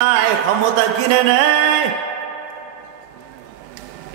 ক্ষমতা কিনে নেয়,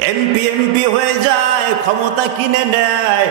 এমপি হয়ে যায়, ক্ষমতা কিনে নেয়,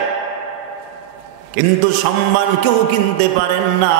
কিন্তু সম্মান কেউ কিনতে পারেন না।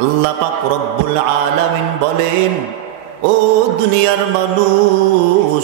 আল্লাহ পাক রব্বুল আলামিন বলেন, ও দুনিয়ার মানুষ,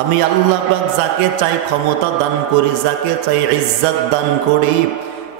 আমি আল্লাহ পাক যাকে চাই ক্ষমতা দান করি, যাকে চাই ইজ্জত দান করি।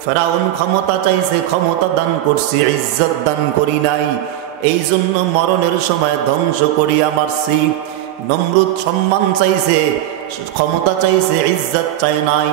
ফেরাউন ক্ষমতা চাইছে, ক্ষমতা দান করছি, ইজ্জত দান করি নাই। এই জন্য মরণের সময় ধ্বংস করিয়া মারছি। নমরুদ সম্মান চাইছে, ক্ষমতা চাইছে, ইজ্জত চাই নাই।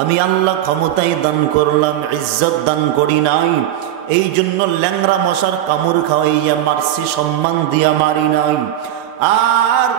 আমি আল্লাহ ক্ষমতাই দান করলাম, ইজ্জত দান করি নাই। এই জন্য ল্যাংরা মশার কামড় খাওয়াইয়া মারছি, সম্মান দিয়া মারি নাই। আর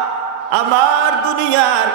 আমার দুনিয়ার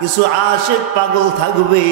কিছু আশিক পাগল থাকবে,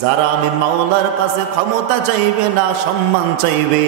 যারা আমি মাওলার কাছে ক্ষমতা চাইবে না, সম্মান চাইবে,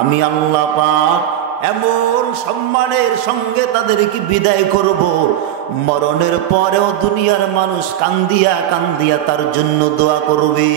আমি আল্লাহ পাক এমন সম্মানের সঙ্গে তাদেরকে বিদায় করব, মরণের পরেও দুনিয়ার মানুষ কান্দিয়া কান্দিয়া তার জন্য দোয়া করবে।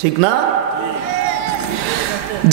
ঠিক না?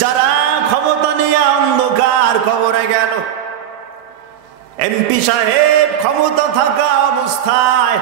যারা ক্ষমতা নিয়ে অন্ধকার কবরে গেল, এমপি সাহেব ক্ষমতা থাকা অবস্থায়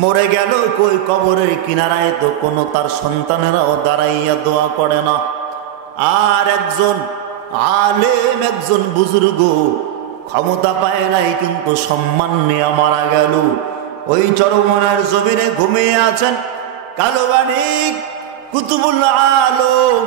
মরে গেল, কই কবরের কিনারায় তো কোনো তার সন্তানেরাও দাঁড়াইয়া দোয়া করে না। আর একজন আলেম, একজন বুজুর্গ ক্ষমতা পায় নাই, কিন্তু সম্মান নিয়ে মারা গেল। ওই চরমনার জমিনে ঘুমিয়ে আছেন কালোবানিক কুতুবুল আলম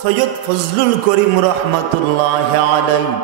সৈয়দ ফজলুল করিম রহমাতুল্লাহ আলাইহি।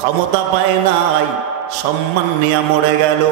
ক্ষমতা পায় নাই, সম্মান নিয়ে মরে গেল।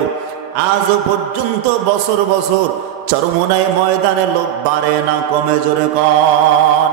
আজও পর্যন্ত বছর বছর চরমনায় ময়দানে লোক বাড়ে না কমে? জোরে কন।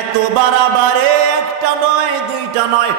এত বাড়াবাড়ে একটা নয়, দুইটা নয়,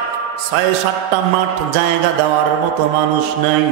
৬-৭টা মাঠ জায়গা দেওয়ার মতো মানুষ নাই।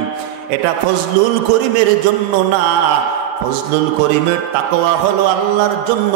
এটা ফজলুল করিমের জন্য না, ফজলুল করিমের তাকওয়া হলো আল্লাহর জন্য,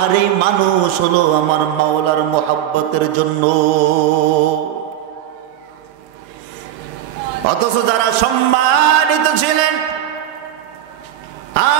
আর এই মানুষ হলো আমার মাওলার মুহাব্বতের জন্য। অথচ যারা সম্মানিত ছিলেন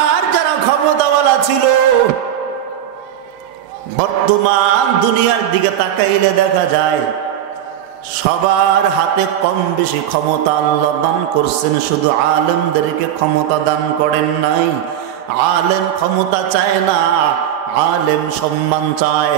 আর যারা ক্ষমতাওয়ালা ছিল, বর্তমান দুনিয়ার দিকে তাকাইলে দেখা যায় সবার হাতে কম বেশি ক্ষমতা আল্লাহ দান করছেন, শুধু আলেমদেরকে ক্ষমতা দান করেন নাই। আলেম ক্ষমতা চায় না, আলেম সম্মান চায়।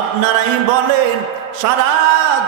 আপনারাই বলেন, সারা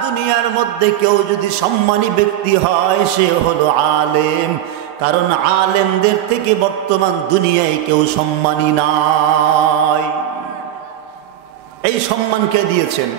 দুনিয়ার মধ্যে কেউ যদি সম্মানী ব্যক্তি হয়, সে হলো আলেম। কারণ আলেমদের থেকে বর্তমান দুনিয়ায় কেউ সম্মানী নাই। এই সম্মান কে দিয়েছেন?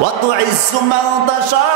ওয়াতুইজ্জু মান তাশা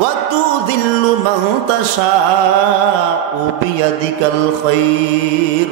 ওয়াতুযিল্লু মান তাশাউ বিয়াদিকাল খায়র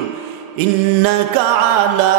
ইন্নাকা আলা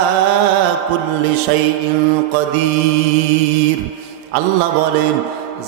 কুল্লি শাইইন কাদির। আল্লাহ বলেন,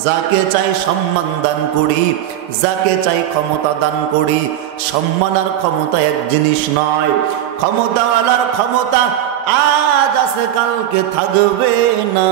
যাকে চাই সম্মান দান করি, যাকে চাই ক্ষমতা দান করি। সম্মান আর ক্ষমতা এক জিনিস নয়। ক্ষমতাওয়ালার ক্ষমতা আজ আছে, কালকে থাকবে না।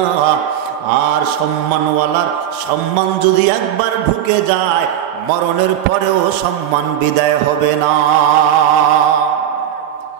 আর সম্মানওয়ালার সম্মান যদি একবার ঢুকে যায়, মরণের পরেও সম্মান বিদায় হবে না।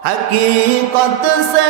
हकीकत से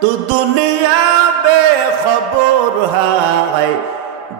तो दुनिया बेखबर है,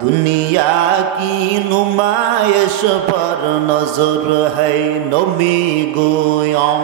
दुनिया की नुमाइश पर नजर है। नबी गोयम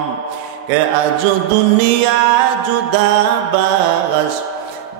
के आज दुनिया जुदा बाश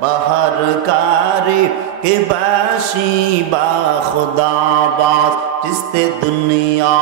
बाहर कारी के बाशी बा खुदा बास जिसते दुनिया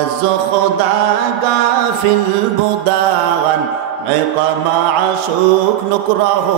از خدا غافل بودن میقما عشوق نکره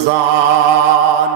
فرزندزان।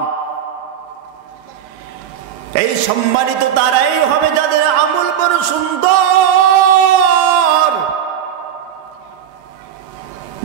এই সম্মানিত তারাই হবে যাদের আমল বড় সুন্দর,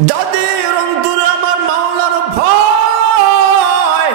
যাদের অন্তরে আমার মাওলার ভয়,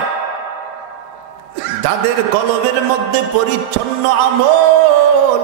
যাদের কলবের মধ্যে পরিচ্ছন্ন আমল,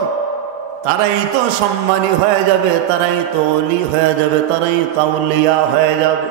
তারাই তো সম্মানী হয়ে যাবে, তারাই তো ওলি হয়ে যাবে, তারাই তাউলিয়া হয়ে যাবে।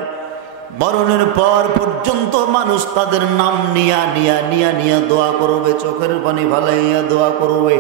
মরণের পর পর্যন্ত মানুষ তাদের নাম নিয়া নিয়া নিয়া নিয়া দোয়া করবে, চোখের পানি ভালাইয়া দোয়া করবে।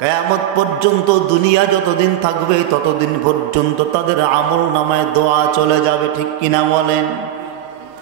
কিয়ামত পর্যন্ত দুনিয়া যতদিন থাকবে ততদিন পর্যন্ত তাদের আমল নামায় দোয়া চলে যাবে। ঠিক কিনা বলেন?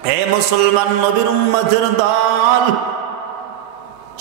হে মুসলমান নবীর উম্মতের দল,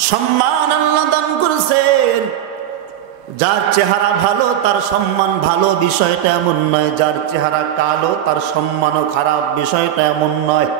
সম্মান আল্লাহ দান করেছেন। যার চেহারা ভালো তার সম্মান ভালো, বিষয়টা এমন নয়। যার চেহারা কালো তার সম্মানও খারাপ, বিষয়টা এমন নয়।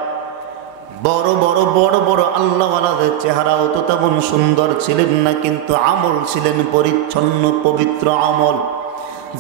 বড় বড় বড় বড় আল্লাহওয়ালাদের চেহারাও তো তেমন সুন্দর ছিলেন না, কিন্তু আমল ছিলেন পরিচ্ছন্ন পবিত্র আমল,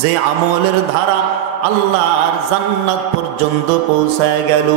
যে আমলের ধারা আল্লাহর জান্নাত পর্যন্ত পৌঁছায় গেল।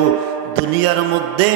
দুনিয়ার মধ্যে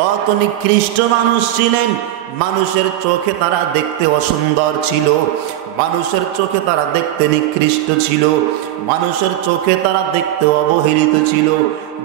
কত নিকৃষ্ট মানুষ ছিলেন, মানুষের চোখে তারা দেখতে অসুন্দর ছিল, মানুষের চোখে তারা দেখতে নিকৃষ্ট ছিল, মানুষের চোখে তারা দেখতে অবহেলিত ছিল।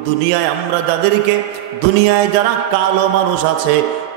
দুনিয়ায় আমরা যাদেরকে, দুনিয়ায় যারা কালো মানুষ আছে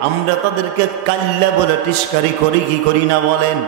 আমরা তাদেরকে কাল্লা বলে টিস্কারি করি কি করি না বলেন?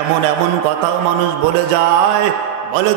এমন এমন কথাও মানুষ বলে যায়, বলে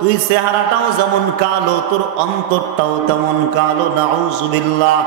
তুই চেহারাটাও যেমন কালো তোর অন্তরটাও তেমন কালো। নাউজুবিল্লাহ।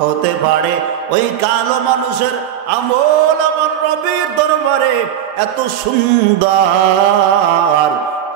হতে পারে ওই কালো মানুষের আমল আমার রবের দরবারে এত সুন্দর,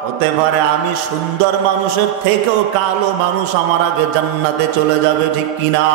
হতে পারে আমি সুন্দর মানুষের থেকেও কালো মানুষ আমার আগে জান্নাতে চলে যাবে, ঠিক কিনা?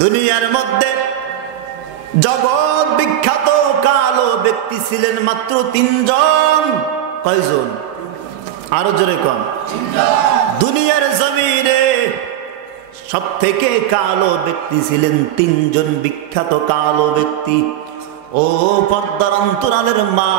দুনিয়ার মধ্যে জগৎ বিখ্যাত কালো ব্যক্তি ছিলেন মাত্র 3 জন। কয়জন? আরো জোরে কম। দুনিয়ার জমিনে সব থেকে কালো ব্যক্তি ছিলেন 3 জন বিখ্যাত কালো ব্যক্তি। ও পর্দার অন্তরালের মা,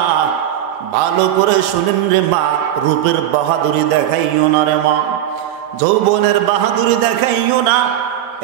ভালো করে শুনেন রে মা, রূপের বাহাদুরি দেখাইও না রে মা, যৌবনের বাহাদুরি দেখাইও না।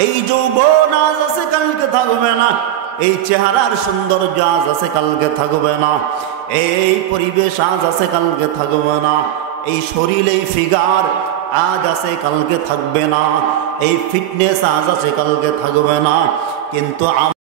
এই যৌবন আজ আছে কালকে থাকবে না, এই চেহারার সৌন্দর্য আজ আছে কালকে থাকবে না, এই পরিবেশ আজ আছে কালকে থাকবে না, এই শরীর এই ফিগার আজ আছে কালকে থাকবে না, এই ফিটনেস আজ আছে কালকে থাকবে না। কিন্তু